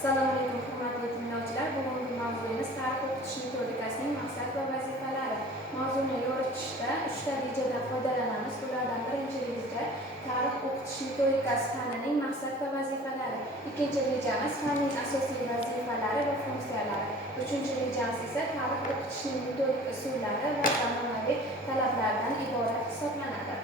Assalomu alaykum hurmatli tinglovchilar. Bugungi mavzuyimiz tarix o'qitish metodikasining maqsad va vazifalari. Mavzuni yoritishda 3 ta rejadan foydalanamiz. Bulardan birinchi reja tarix o'qitish metodikasi fanining maqsad va vazifalari. Ikkinchi rejamiz fanning asosiy vazifalari va funksiyalari. Uchinchi rejamiz esa tarix o'qitishning metodik usullari va zamonaviy talablardan iborat hisoblanadi.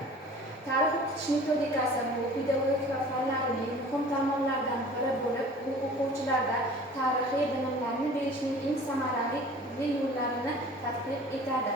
Tarix o'qitish metodikasi bu pedagogik va fanlarning muhim tomonlaridan biri bo'lib, u o'quvchilarda tarixiy bilimlarni berishning eng samarali yo'llarini tadqiq etadi.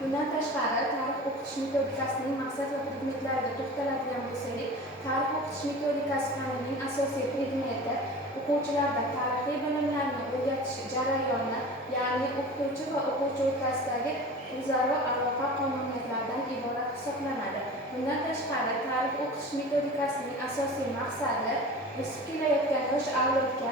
Bundan tashqari, tarix o'qitish metodikasining maqsad va predmetlariga to'xtaladigan bo'lsak, tarix o'qitish metodikasi fanining asosiy predmeti o'quvchilarda tarixiy bilimlarni o'rgatish jarayoni, ya'ni o'qituvchi va o'quvchi o'rtasidagi o'zaro aloqa qonuniyatlardan iborat hisoblanadi. Bundan tashqari, tarix o'qitish metodikasining asosiy maqsadi o'sib kelayotgan yosh avlodga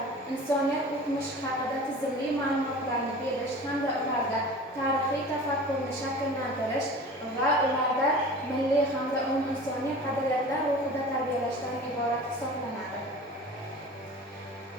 insoniyat o'tmishi haqida tizimli ma'lumotlarni berish hamda ularda tarixiy tafakkurni shakllantirish va ularda milliy hamda umuminsoniy qadriyatlar ruhida tarbiyalashdan iborat hisoblanadi.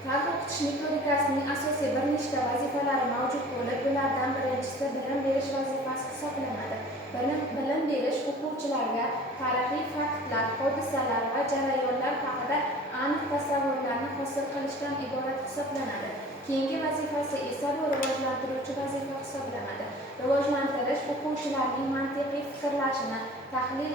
Tarix o'qitish metodikasining asosiy bir nechta vazifalari mavjud bo'lib, bulardan birinchisi bilim berish vazifasi hisoblanadi. Bilim berish o'quvchilarga tarixiy faktlar, hodisalar va jarayonlar haqida aniq tasavvurlarni hosil qilishdan iborat hisoblanadi. Keyingi vazifasi esa bu rivojlantiruvchi vazifa hisoblanadi. Rivojlantirish o'quvchilarning mantiqiy fikrlashini, tahlil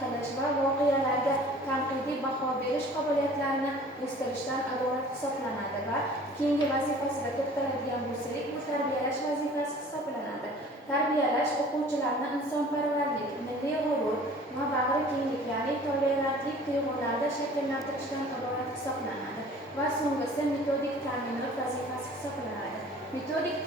qilish va voqealarga tanqidiy baho berish qobiliyatlarini o'stirishdan iborat hisoblanadi va keyingi vazifasiga to'xtaladigan bo'lsak, bu tarbiyalash vazifasi hisoblanadi. Tarbiyalash o'quvchilarni insonparvarlik, milliy g'urur va bag'rikenglik, ya'ni tolerantlik tuyg'ularida shakllantirishdan iborat hisoblanadi va so'nggisi metodik ta'minot vazifasi hisoblanadi. Metodik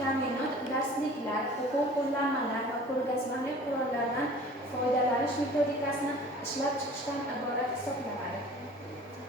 ta'minot darsliklar, o'quv qo'llanmalar va ko'rgazmali qurollardan foydalanish metodikasini ishlab chiqishdan iborat hisoblanadi.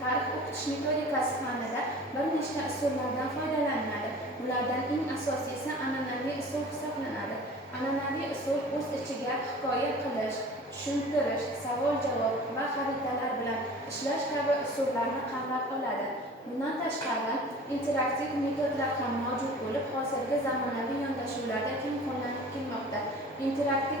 Tarix o'qitish metodikasi fanida bir nechta usullardan foydalaniladi. Bulardan eng asosiysi an'anaviy usul hisoblanadi. An'anaviy usul o'z ichiga hikoya qilish, tushuntirish, savol-javob va xaritalar bilan ishlash kabi usullarni qamrab oladi. Bundan tashqari, interaktiv metodlar ham mavjud bo'lib, hozirgi zamonaviy yondashuvlarda keng qo'llanib kelmoqda. Interaktiv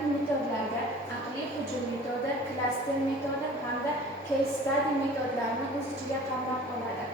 metodlarga aqliy hujum metodi, klaster metodi hamda case study metodlarini o'z ichiga qamrab oladi.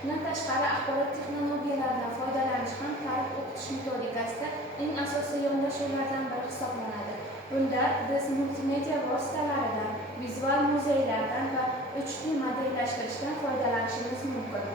Bundan tashqari, axborot texnologiyalaridan foydalanish ham tarix o'qitish metodikasida eng asosiy yondashuvlardan biri hisoblanadi. Bunda biz multimedia vositalaridan, vizual muzeylardan va 3D modellashtirishdan foydalanishimiz mumkin.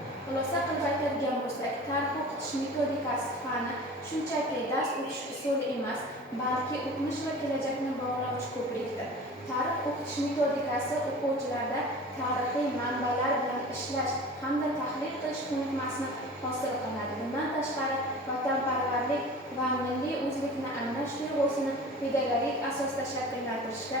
Xulosa qilib aytadigan bo'lsak, tarix o'qitish metodikasi fani shunchaki dars o'tish usuli emas, balki o'tmish va kelajakni bog'lovchi ko'prikdir. Tarix o'qitish metodikasi o'quvchilarda tarixiy manbalar bilan ishlash hamda tahlil qilish ko'nikmasini hosil qiladi. Bundan tashqari, vatanparvarlik va milliy o'zlikni anglash tuyg'usini pedagogik asosda shakllantirishga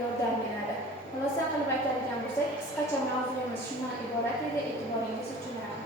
yordam beradi. Xulosa qilib aytadigan bo'lsak, qisqacha mavzuyimiz shundan iborat edi. E'tiboringiz uchun rahmat.